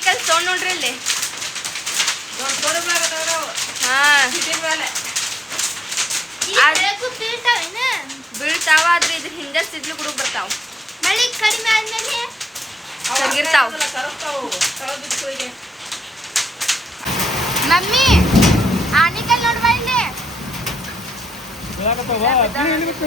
ಆನಿಕಲ್ ತೊಗೊಂಡ್ ನೋಡ್ರಿ ಇಲ್ಲಿ ಬೀಳ್ತಾವ ಆದ್ರೆ ಇದ್ರ ಹಿಂದೆ ಸಿಡ್ಲು ಕೂಡ ಬರ್ತಾವ ಮಳಿ ಕಡಿಮೆ ಆದ್ಮೇಲೆ ಸರಿಗಿರ್ತಾವ ಮಮ್ಮಿ ಆನಿಕಲ್ ನೋಡ್ಬಾ ಇಲ್ಲಿ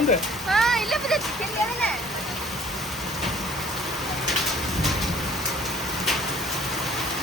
ಇಲ್ಲೇ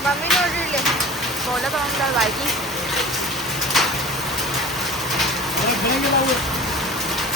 ಮಮ್ಮಿ ನೋಡ್ರಿ ಇಲ್ಲಿ ಬೋಲ ತಗೊಂಡಲ್ ಬಾಗಿ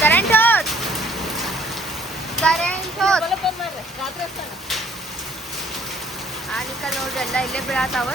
ಕರೆಂಟ್ ಹೋದ್ ಆನಿಕಲ್ ನೋಡ್ರಿ ಎಲ್ಲ ಇಲ್ಲೇ ಬೀಳಾತಾವ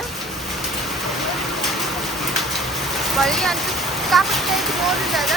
ಬಳಿ ಅಂತ ಸಿಕ್ಕಾಪಟ್ಟೈತಿ ನೋಡ್ರಿ ಅದ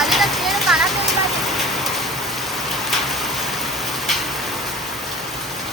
ಅಲ್ಲಿಂದ ಕೇಳ ಕಾಣಕ್ಕಿಲ್ಲ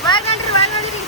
ಬಾಳ್ರಿ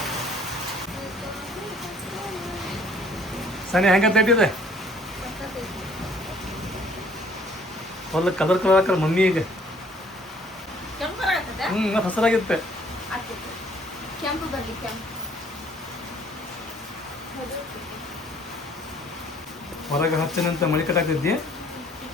ಸನಿ ಹೆಂಗ ತಟ್ಟಿದೆ ಹೊಲ ಕಲರ್ ಹಾಕಲ್ಲ ಮಮ್ಮಿ ಈಗ ಹಸರಾಗಿತ್ತೆ ಕೆಂಪು ಬರ್ಲಿ ಕೆಂಪು ಹೊರಗೆ ಹಚ್ಚನಂತ ಮಳಿ ಕಟ್ಟಾಕತ್ತಿ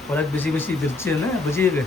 ಒಳಗೆ ಬಿಸಿ ಬಿಸಿ ಮಿರ್ಚಿನ ಬಜಿ ಈಗ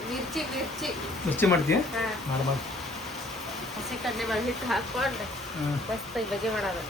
ಮಿರ್ಚಿ ಮಾಡ್ತೀಯ ಮಾಡ್ಬಾರ್ದು ಹಸಿ ಕಡ್ಲೆ ಮಾಡಿ ಹಿಟ್ಟು ಹಾಕೊಂಡು ಮಸ್ತ್ ಬಜಿ ಮಾಡೋದು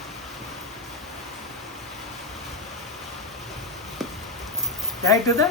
ಯಾಕಿದೆ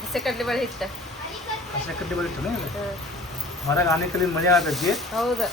ಹಸಿ ಕಡ್ಲೆ ಬೇಳೆ ಹಿಟ್ಟು ಹಸಿ ಕಡ್ಲೆ ಬೇಳೆ ಹಿಟ್ಟು ಹೊರಗೆ ಆನೆಕಲ್ಲಿನ ಮಳೆ ಆಗತ್ತಿ ಹೌದು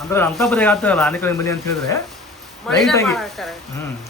ಅಂದ್ರೆ ಅಂತ ಬರೀ ಆಗ್ತದಲ್ಲ ಆನೆಕಲ್ಲಿನ ಮಳೆ ಅಂತ ಹೇಳಿದ್ರೆ ಲೈಟಾಗಿ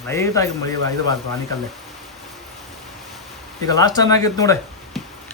ಲೈಟಾಗಿ ಮಳೆ ಇರಬಾರ್ದು ಆನೆಕಲ್ಲೇ ಈಗ ಲಾಸ್ಟ್ ಟೈಮ್ ಆಗಿತ್ತು ನೋಡೆ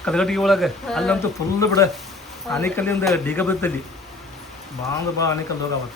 ಕದಗಟ್ಟಿಗೆ ಒಳಗೆ ಅಲ್ಲಂತೂ ಫುಲ್ ಬಿಡ ಆನೆಕಲ್ಲಿಂದ ಡಿಗ ಬರ್ತಲ್ಲಿ ಬಾ ಆನೆಕಲ್ಲು ಹೋಗವ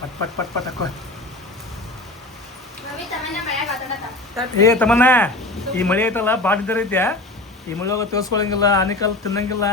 ಪಟ್ ಪಟ್ ಪಟ್ ಪಟ್ ಹಾಕೋ ಏ ತಮ್ಮನ್ನ ಈ ಮಳೆ ಐತಲ್ಲ ಬಾಡಿದ್ದಾರೆ ಐತ್ಯಾ ಈ ಮಳೆ ಹೋಗ ತೋರಿಸ್ಕೊಳಂಗಿಲ್ಲ ಆನೆಕಲ್ ತಿನ್ನಂಗಿಲ್ಲ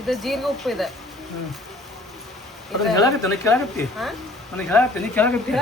ಇದು ಜೀರಿಗೆ ಉಪ್ಪು ಇದೆ ಹೇಳಾಕತ್ತಿ ನನಗೆ ಕೇಳಾಕತ್ತಿ ನನಗೆ ಹೇಳಾಕತ್ತಿ ನೀ ಕೇಳಾಕತ್ತಿ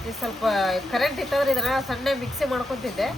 ಇದು ಸ್ವಲ್ಪ ಕರೆಂಟ್ ಇತ್ತಂದ್ರೆ ಇದನ್ನ ಸಣ್ಣ ಮಿಕ್ಸಿ ಮಾಡ್ಕೊತಿದ್ದೆ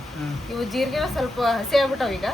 ಇವು ಜೀರಿಗೆನ ಸ್ವಲ್ಪ ಹಸಿ ಆಗ್ಬಿಟ್ಟವ ಈಗ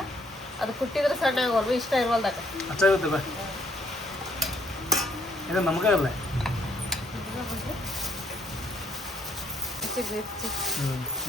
ಅದು ಕುಟ್ಟಿದ್ರೆ ಸಣ್ಣ ಆಗೋಲ್ವ ಇಷ್ಟ ಇರುವಲ್ದಾಗ ಅಷ್ಟಾಗುತ್ತೆ ಬಾ ಇದು ನಮಗಲ್ಲ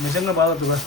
ಮಿಷನ್ ಭಾಳ ಬಾ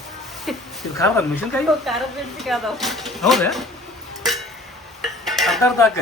ಇದು ಖಾರ ಮಿಷನ್ಕಾಯಿ ಖಾರದ ಮೆಣಸಿನ್ಕಾಯಿ ಅದಾವ ಹೌದಾ ಅರ್ಧ ಹಾಕ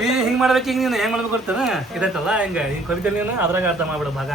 ಏ ಹಿಂಗೆ ಮಾಡ್ಬೇಕು ಹಿಂಗೆ ನೀನು ಹೆಂಗೆ ಮಾಡ್ಬೇಕು ಬರ್ತಾನೆ ಇದೈತಲ್ಲ ಹಿಂಗೆ ಹಿಂಗೆ ಕರಿತೇನೆ ನೀನು ಅದ್ರಾಗ ಅರ್ಥ ಮಾಡ್ಬಿಡ ಭಾಗ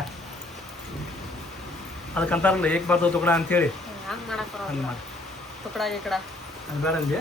ಅದಕ್ಕಂತಾರಲ್ಲ ಏಕ್ ಬರ್ತವೆ ತುಕಡ ಅಂತೇಳಿ ಹಂಗೆ ಮಾಡಿ ತುಕಡ ಗಿಕಡ ಅದು ಬೇಡ ಅಂದಿ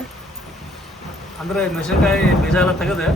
ಅಂದ್ರೆ ಮೆಣಸಿನ್ಕಾಯಿ ಬೀಜ ಎಲ್ಲ ತೆಗೆದು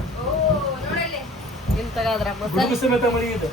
ಸಮೇತ ಮಳಿ ಇದೆ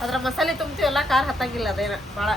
ಅದ್ರ ಮಸಾಲೆ ತುಂಬ್ತೀವಲ್ಲ ಖಾರ ಹತ್ತಂಗಿಲ್ಲ ಅದೇನ ಭಾಳ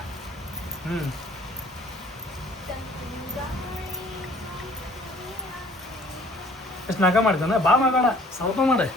ಎಷ್ಟು ನಾಕ ಮಾಡ್ತಾನೆ ಬಾ ಮಾಡಬೇಡ ಸ್ವಲ್ಪ ಮಾಡೆ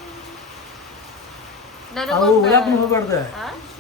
ಅವು ಉಳಿಯಾಕ ಹೋಗ್ಬಾರ್ದು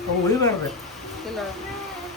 ಅವು ಉಳಿಬಾರ್ದು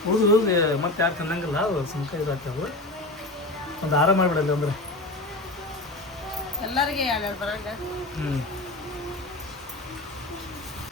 ಉಳಿದು ಮತ್ತೆ ಯಾರು ತಿನ್ನಂಗಿಲ್ಲ ಅದು ಸಂಕಾಯಿ ಇದಾಗ್ತವೆ ಒಂದು ಆರಾಮ ಮಾಡಿಬಿಡಲ್ಲ ಅಂದ್ರೆ ಎಲ್ಲರಿಗೆ ಬರಂಗ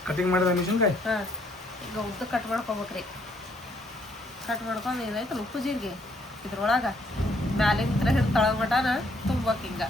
ಕಟಿಂಗ್ ಮಾಡಿದ ಮೆಣಸಿನ್ಕಾಯಿ ಈಗ ಉದ್ದ ಕಟ್ ಮಾಡ್ಕೊಬೇಕ್ರಿ ಕಟ್ ಮಾಡ್ಕೊಂಡು ಇದೈತಲ್ಲ ಉಪ್ಪು ಜೀರಿಗೆ ಇದ್ರೊಳಗೆ ಮ್ಯಾಲಿಂತ್ರ ಹಿಡಿದು ತಳಮಟನ ತುಂಬ್ಬೇಕು ಹಿಂಗೆ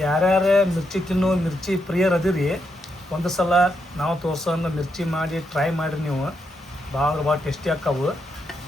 ಯಾರ್ಯಾರು ಮಿರ್ಚಿ ತಿನ್ನೋ ಮಿರ್ಚಿ ಪ್ರಿಯರ್ ಅದಿರಿ ಒಂದು ಸಲ ನಾವು ತೋರ್ಸೋನ್ನ ಮಿರ್ಚಿ ಮಾಡಿ ಟ್ರೈ ಮಾಡಿರಿ ನೀವು ಭಾಳ ಟೇಸ್ಟಿ ಆಕ್ಕವು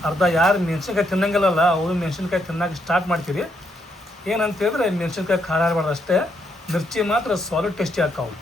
ಅರ್ಧ ಯಾರು ಮೆಣಸಿನ್ಕಾಯಿ ತಿನ್ನಂಗಿಲ್ಲಲ್ಲ ಅವರು ಮೆಣಸಿನ್ಕಾಯಿ ತಿನ್ನಕ್ಕೆ ಸ್ಟಾರ್ಟ್ ಮಾಡ್ತೀರಿ ಏನಂತ ಹೇಳಿದ್ರೆ ಮೆಣಸಿನ್ಕಾಯಿ ಖಾರ ಇರಬಾರ್ದು ಅಷ್ಟೇ ಮಿರ್ಚಿ ಮಾತ್ರ ಸಾಲಿಡ್ ಟೇಸ್ಟಿ ಆಕ್ಕವು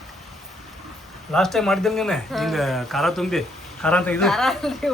ಲಾಸ್ಟ್ ಟೈಮ್ ಮಾಡಿದ್ದೀನಿ ನೀನು ಹಿಂಗೆ ಖಾರ ತುಂಬಿ ಖಾರ ಅಂತ ಇದು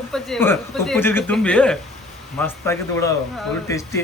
ಉಪ್ಪು ಜೀರಿಗೆ ತುಂಬಿ ಮಸ್ತ್ ಆಗಿತ್ತು ಬಿಡ ಫುಲ್ ಟೇಸ್ಟಿ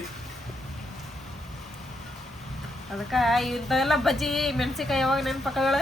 ಅದಕ್ಕೆ ಇಂಥವೆಲ್ಲ ಬಜ್ಜಿ ಮೆಣಸಿನ್ಕಾಯಿ ಯಾವಾಗ ನೆನಪಾಕಗಳ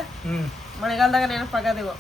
ಮಳೆಗಾಲದಾಗ ನೆನಪಾಗದಿವು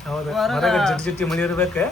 ಜಟ್ಟಿ ಮಳಿ ಇರ್ಬೇಕು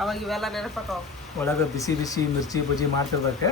ಅವಾಗ ಇವೆಲ್ಲ ನೆನಪಾಕವ ಒಳಗೆ ಬಿಸಿ ಬಿಸಿ ಮಿರ್ಚಿ ಬಜ್ಜಿ ಮಾಡ್ತಿರ್ಬೇಕು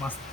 ಮಸ್ತ್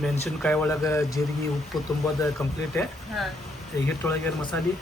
ಮೆಣಸಿನ್ಕಾಯಿ ಒಳಗೆ ಜೀರಿಗೆ ಉಪ್ಪು ತುಂಬೋದು ಕಂಪ್ಲೀಟ್ ಹಿಟ್ಟೊಳಗೆ ಮಸಾಲೆ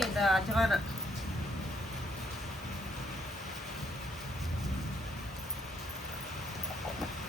ಇದು ಅಜವಾನ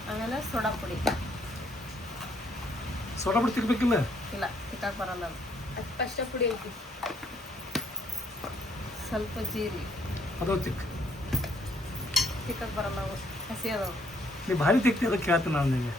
ಆಮೇಲೆ ಸೋಡಾ ಪುಡಿ ತಿಕ್ಬೇಕಿಲ್ಲ ಇಲ್ಲ ತಿಕ್ಕಕ್ಕೆ ಬರಲ್ಲ ಅದು ಫಸ್ಟ್ ಪುಡಿ ಐತಿ ಸ್ವಲ್ಪ ಜೀರಿಗೆ ಅದು ತಿಕ್ಕಕ್ಕೆ ಬರಲ್ಲ ಅವು ಹಸಿ ಅದಾವು. ನೀವು ಭಾರಿ ತಿಕ್ತಿ ಅದಕ್ಕೆ ಕೇಳ್ತೀನಿ ನಾನು ನಿಮಗೆ.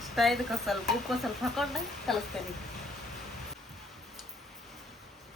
ಇಷ್ಟ ಇದಕ್ಕೆ ಸ್ವಲ್ಪ ಉಪ್ಪು ಸ್ವಲ್ಪ ಹಾಕೊಂಡು ಕಲಿಸ್ತೇನೆ.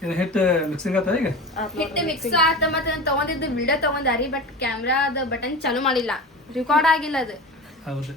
ಏನು ಹಿಟ್ಟು ಮಿಕ್ಸಿಂಗ್ ಆತ ಈಗ? ಹಿಟ್ಟು ಮಿಕ್ಸ್ ಆತ. ಮತ್ತೆ ನಾನು ತಗೊಂಡಿದ್ದು ವಿಡಿಯೋ ತಗೊಂಡಾರಿ, ಬಟ್ ಕ್ಯಾಮ್ರಾದ ಬಟನ್ ಚಾಲು ಮಾಡಿಲ್ಲ, ರೆಕಾರ್ಡ್ ಆಗಿಲ್ಲ ಅದು. ಹೌದು,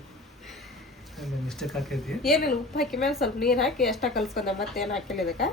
ಮಿಸ್ಟೇಕ್ ಹಾಕೈತಿ. ಏನಿಲ್ಲ, ಉಪ್ಪು ಹಾಕಿ ಮೇಲೆ ಸ್ವಲ್ಪ ನೀರು ಹಾಕಿ ಎಷ್ಟ ಕಲ್ಸ್ಕೊಂಡೆ, ಮತ್ತೇನು ಹಾಕಿಲ್ಲ ಇದಕ್ಕೆ.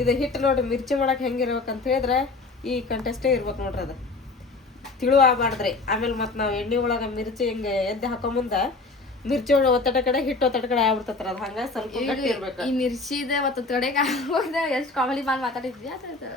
ಇದು ಹಿಟ್ಟು ನೋಡ್ರಿ ಮಿರ್ಚಿ ಮಾಡಕ್ಕೆ ಹೆಂಗಿರ್ಬೇಕಂತ ಹೇಳಿದ್ರೆ ಈ ಕಂಟೆಸ್ಟೇ ಇರ್ಬೇಕು ನೋಡ್ರಿ. ಅದು ತಿಳು ಆಗ್ಬಾರ್ದ್ರಿ. ಆಮೇಲೆ ಮತ್ತೆ ನಾವು ಎಣ್ಣೆ ಒಳಗೆ ಮಿರ್ಚಿ ಹಿಂಗೆ ಎದ್ದು ಹಾಕೋ ಮುಂದೆ ಮಿರ್ಚಿ ಒಳಗೆ ಒತ್ತಡ ಕಡೆ ಹಿಟ್ಟು ಒತ್ತಡ ಕಡೆ ಆಗ್ಬಿಡ್ತತ್ರ. ಅದು ಹಂಗ ಸ್ವಲ್ಪ ಗಟ್ಟಿ ಇರ್ಬೇಕು. ಈ ಮಿರ್ಚಿದ ಮತ್ತು ಕಡೆಗೆ ಎಷ್ಟು ಕಾಮಿಡಿ ಮಾಡಿ ಮಾತಾಡಿದ್ವಿ.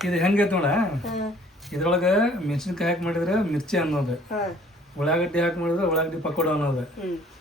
ಇದು ಹೆಂಗೈತೆ ನೋಡ, ಇದ್ರೊಳಗೆ ಮೆಣಸಿನ್ಕಾಯಿ ಹಾಕಿ ಮಾಡಿದ್ರೆ ಮಿರ್ಚಿ ಅನ್ನೋದು, ಉಳ್ಳಾಗಡ್ಡಿ ಹಾಕಿ ಮಾಡಿದ್ರೆ ಉಳ್ಳಾಗಡ್ಡಿ ಪಕೋಡ ಅನ್ನೋದು,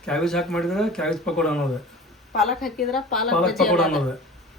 ಕ್ಯಾಬೇಜ್ ಹಾಕಿ ಮಾಡಿದ್ರೆ ಕ್ಯಾಬೇಜ್ ಪಕೋಡ ಅನ್ನೋದು, ಪಾಲಕ್ ಹಾಕಿದ್ರ ಪಾಲಕ್ ಪಕೋಡ ಅನ್ನೋದು,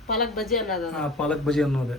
ಪಾಲಕ್ ಬಜ್ಜಿ ಅನ್ನೋದು, ಪಾಲಕ್ ಬಜ್ಜಿ ಅನ್ನೋದು.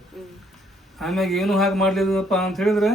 ಆಮ್ಯಾಗ ಏನು ಹಾಕಿ ಮಾಡ್ಲಿಲ್ಲಪ್ಪ ಅಂತ ಹೇಳಿದ್ರೆ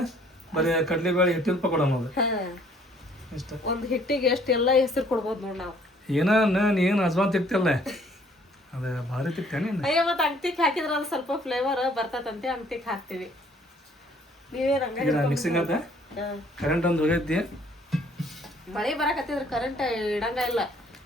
ಬರೀ ಕಡ್ಲೆಬೇಳೆ ಹಿಟ್ಟಿನ ಪಕೋಡ ಅನ್ನೋದು. ಇಷ್ಟ. ಒಂದು ಹಿಟ್ಟಿಗೆ ಎಷ್ಟೆಲ್ಲ ಹೆಸರು ಕೊಡ್ಬೋದು ನೋಡಿ ನಾವು. ಏನು ಅಜ್ವಾನ್ ತಿಕ್ತಿಲ್ಲ, ಅದ ಭಾರಿ ತಿಕ್ತೇನೆ. ಅಯ್ಯ ಮತ್ತೆ ಅಂಗತಿಗೆ ಹಾಕಿದ್ರೆ ಅದು ಸ್ವಲ್ಪ ಫ್ಲೇವರ್ ಬರ್ತದಂತೆ ಅಂಗತಿಗೆ ಹಾಕ್ತಿವಿ. ನೀವೇನು ಮಿಕ್ಸಿಂಗ್ ಆತ. ಕರೆಂಟ್ ಒಂದು ಹೋಗೈತಿ. ಮಳೆ ಬರಕತ್ತಿದ್ರೆ ಕರೆಂಟ್ ಇಡಂಗ ಇಲ್ಲ.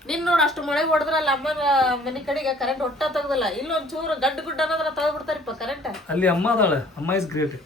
ನಿನ್ ನೋಡು ಅಷ್ಟು ಮಳೆ ಹೊಡೆದ್ರ ಅಲ್ಲಿ ಅಮ್ಮನ ಮನೆ ಕಡೆಗೆ ಕರೆಂಟ್ ಒಟ್ಟ ತೆಗ್ದಲ್ಲ. ಇಲ್ಲೊಂದ್ ಚೂರು ಗಡ್ಡು ಗುಡ್ಡ ಅನ್ನೋದ್ರ ತೆಗೆದು ಬಿಡ್ತಾರಿಪ್ಪ ಕರೆಂಟ್. ಅಲ್ಲಿ ಅಮ್ಮ ಅದಾಳ, ಅಮ್ಮ ಇಸ್ ಗ್ರೇಟ್.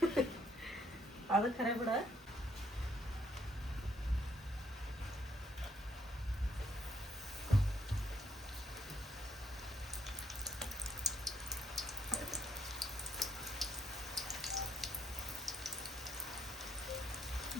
ಅದು ಖರೆ ಬಿಡ.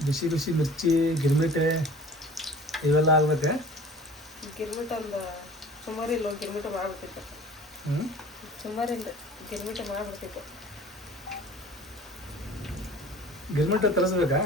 ಬಿಸಿ ಬಿಸಿ ಮಿರ್ಚಿ ಗಿರ್ಮಿಟೆ ಇವೆಲ್ಲ ಆಗ್ಬೇಕು. ಗಿರ್ಮಿಟ ಒಂದು ಸುಮಾರು ಇಲ್ಲ, ಗಿರ್ಮಿಟ ಮಾಡ್ಬಿಡ್ತಿತ್ತು. ಸುಮಾರಿಂದ ಗಿರ್ಮಿಟ ಮಾಡ್ಬಿಡ್ತಿತ್ತು. ಗಿರ್ಮಿಟ ತರಿಸ್ಬೇಕಾ?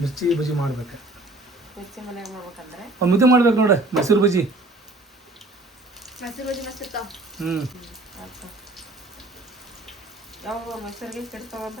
ಮಿರ್ಚಿ ಬಜ್ಜಿ ಮಾಡ್ಬೇಕು. ಮಿರ್ಚಿ ಮನ್ಯಾಗ ಮಾಡ್ಬೇಕಂದ್ರೆ ಒಂದು ಮುದ್ದೆ ಮಾಡ್ಬೇಕು ನೋಡ, ಮೈಸೂರು ಬಜ್ಜಿ. ಮೈಸೂರು ಬಜ್ಜಿ ಮಸ್ತ್ ಇರ್ತಾವ. ಯಾವ ಮೈಸೂರಿಗೆ ಕೆಡ್ತಾವಂತ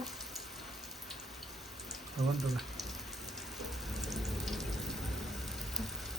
ತಗೊಂತಲ್ಲ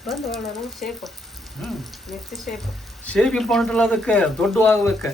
ಬಂದು ನಾನು ಶೇಪ್ ಮಿರ್ಚಿ ಶೇಪ್ ಇಂಪಾರ್ಟೆಂಟ್ ಅಲ್ಲ, ಅದಕ್ಕೆ ದೊಡ್ಡ ಆಗ್ಬೇಕು.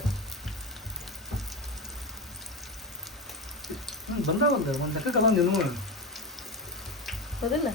ಬಂದಾವ ಒಂದು ಲೆಕ್ಕಕ್ಕೆ ಅದ ನೀನು ಹೌದಿಲ್ಲ.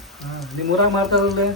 ನಿಮ್ಮ ಊರಾಗ ಮಾರ್ತಾರಲ್ಲ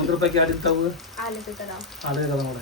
₹1 ಎರಡು ಇಂತಾವು ಆಲೇ ಅದ ನೋಡ.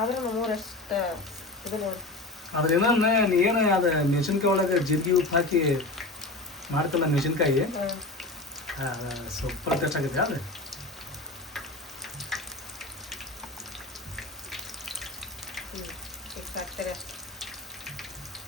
ಆದ್ರೆ ನಮ್ಮೂರು ಎಷ್ಟು ಇದು ನೋಡಿ. ಆದ್ರೆ ಏನು ಅದು ಮೆಣಸಿನ್ಕಾಯಿ ಒಳಗೆ ಜೀರಿಗೆ ಉಪ್ಪು ಹಾಕಿ ಮಾಡ್ತಲ್ಲ ಮೆಣಸಿನ್ಕಾಯಿ, ಸೂಪರ್ ಟೇಸ್ಟ್ ಆಗುತ್ತೆ. ಅದು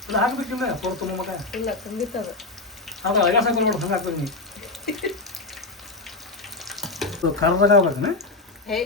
ಅದು ಹಾಕ್ಬೇಕಿಲ್ಲ ಪೋರ್ ತುಂಬ ಮಗ ಇಲ್ಲ ತುಂಬಿತ್ತದು. ಅದು ಅಳಗ ಸಾಕು ನೋಡು, ಹಂಗೆ ಹಾಕ್ಬೇಕು ನೀ. ಕರ್ದಾಗ ಆಗ್ಬೇಕನ ಹೇ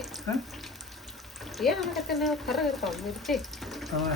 ಏನು ಅನ್ನಕತ್ತೆ ನೀವು ಕರ್ರ ಇರ್ತಾವ ಮಿರ್ಚಿ.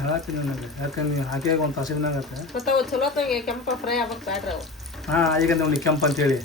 ಹೇಳ್ತೀನಿ ನನಗೆ, ಯಾಕಂದ್ರೆ ನೀವು ಹಾಕಿಯಾಗ ಒಂದು ತಾಸಿನಾಗತ್ತೆ. ಮತ್ತು ಅವು ಚಲೋ ಕೆಂಪ ಫ್ರೈ ಆಗ್ಬೇಕು ಬ್ಯಾಡ್ರಿ ಅವು. ಈಗ ನೋಡಿ ಕೆಂಪು ಅಂತೇಳಿ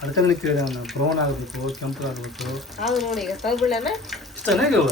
ಅದಕ್ಕೆ ನನಗೆ ಕೇಳಿದೆ, ಅವನು ಬ್ರೌನ್ ಆಗಬೇಕು ಕೆಂಪು ಆಗಬೇಕು. ಅದು ನೋಡಿ ಈಗ ತಗ್ಬಿಡ್ಲೇನ ಇಷ್ಟನೇ ಇವು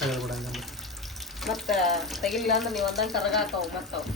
ತಗೊಳ್ಬಿಡಂಗ. ಮತ್ತು ತೆಗಿಲಿಲ್ಲ ಅಂದ್ರೆ ನೀವು ಒಂದಂಗೆ ಕರ್ಗ ಹಾಕವು ಮತ್ತು ಅವು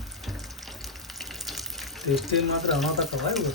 ಟೇಸ್ಟಿ ಮಾತ್ರ ಅನಾಥಕ್ಕವ ಇವು.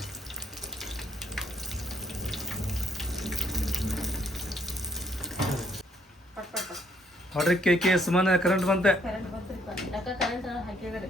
ಆರ್ಡ್ರ್ ಕೇಕೆ ಸುಮ್ಮನೆ ಕರೆಂಟ್ ಬಂತೆ. ಕರೆಂಟ್ ಬಂತ್ರಿಪ್ಪ, ಯಾಕೆ ಕರೆಂಟ್ ಹಾಕಿದ್ರಿ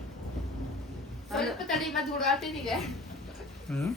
ಸ್ವಲ್ಪ ತಡಿ ಮತ್ತೆ ಹುಡುಗಾಡ್ತಿದ್ದೀಗ.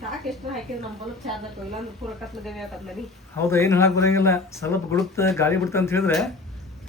ಸಾಕು ಎಷ್ಟು ಹಾಕಿದ್ರೆ ನಮ್ಮ ಬಲ್ಬ್ ಚಾರ್ಜ್ ಹಾಕೋ, ಇಲ್ಲಾಂದ್ರೆ ಪೂರ ಕತ್ಲು ಗವಿ ಆಕತ್ ಮನಿ. ಹೌದಾ, ಏನು ಹೇಳಕ್ ಬರಂಗಿಲ್ಲ. ಸ್ವಲ್ಪ ಗುಡುತ್ತ ಗಾಳಿ ಬಿಡ್ತ ಅಂತ ಹೇಳಿದ್ರೆ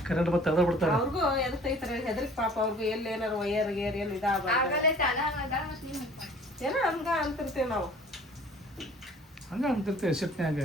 ಕರೆಂಟ್ ಮತ್ತೆ ತೆಗೆದ ಬಿಡ್ತಾರೆ. ಅವ್ರಿಗೂ ಎದಕ್ ತೆಗಿತಾರೆ ಹೆದರ್ಕ್ ಪಾಪ. ಅವ್ರಿಗೂ ಎಲ್ಲಿ ಏನಾರು ವಯರ್ ಗೇರ್ ಏನು ಇದಾಗಬಾರ್ದು ಏನೋ ಹಂಗ ಅಂತಿರ್ತೀವಿ ನಾವು. ಹಂಗ ಅಂತಿರ್ತೇವೆ ಶಿಫ್ಟ್ನ್ಯಾಗ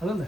ಅದಲ್ಲ.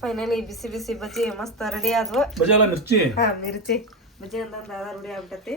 ಫೈನಲಿ ಬಿಸಿ ಬಿಸಿ ಬಜ್ಜಿ ಮಸ್ತ್ ರೆಡಿ ಆದ್ವು. ಬಜ್ಜಿ ಅಲ್ಲ ಮಿರ್ಚಿ. ಮಿರ್ಚಿ ಬಜ್ಜಿ ಅಂತಂದ್ರೆ ಅದ ರೂಢಿ ಆಗ್ಬಿಟ್ಟತಿ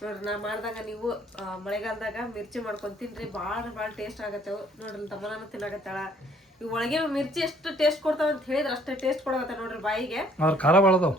ನೋಡ್ರಿ. ನಾ ಮಾಡಿದಾಗ ನೀವು ಮಳೆಗಾಲದಾಗ ಮಿರ್ಚಿ ಮಾಡ್ಕೊಂಡು ತಿನ್ರಿ, ಭಾಳ ಟೇಸ್ಟ್ ಆಗತ್ತವು ನೋಡ್ರಿ. ತಮ್ಮನ ತಿನ್ನಾಗತ್ತಾಳ. ಇವು ಒಳಗಿನ ಮಿರ್ಚಿ ಎಷ್ಟು ಟೇಸ್ಟ್ ಕೊಡ್ತಾವ ಅಂತ ಹೇಳಿದ್ರೆ ಅಷ್ಟೇ ಟೇಸ್ಟ್ ಕೊಡಗತ್ತ ನೋಡ್ರಿ ಬಾಯಿಗೆ. ಅವ್ರ ಖಾರ ಬಾಳದವು,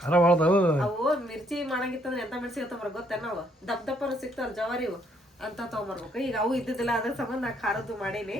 ಖಾರ ಬಾಳದವು. ಅವು ಮಿರ್ಚಿ ಮಾಡಂಗಿತ್ತಂದ್ರೆ ಎಂತ ಮಿರ್ಚಿ ತಗೊಂಬರ್ ಗೊತ್ತ ನಾವು, ದಪ್ಪನ ಸಿಗ್ತಾವಲ್ಲ ಜವಾರಿವು ಅಂತ ತಗೊಂಬರ್ಬೇಕು. ಈಗ ಅವು ಇದ್ದಿದ್ದಿಲ್ಲ, ಅದ್ರ ಸಂಬಂಧ ನಾ ಖಾರದ್ದು ಮಾಡೀನಿ.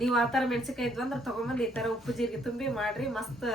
ನೀವು ಆ ಥರ ಮೆಣಸಿನ್ಕಾಯಿ ಇದ್ವು ಅಂದ್ರೆ ತಗೊಂಬಂದು ಈ ಥರ ಉಪ್ಪು ಜೀರಿಗೆ ತುಂಬಿ ಮಾಡ್ರಿ, ಮಸ್ತ್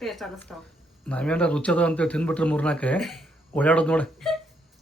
ಟೇಸ್ಟ್ ಅನ್ನಿಸ್ತಾವ. ನಾವೇನ ರುಚದ ಅಂತೇಳಿ ತಿಂದ್ಬಿಟ್ರೆ 3-4 ಓಡಾಡೋದು ನೋಡಿ,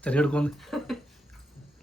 ತಲೆ ಹಿಡ್ಕೊಂಡು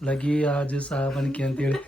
ಲಗಿ ಆಜು ಸಾಬನಿಕೆ ಅಂತೇಳಿ.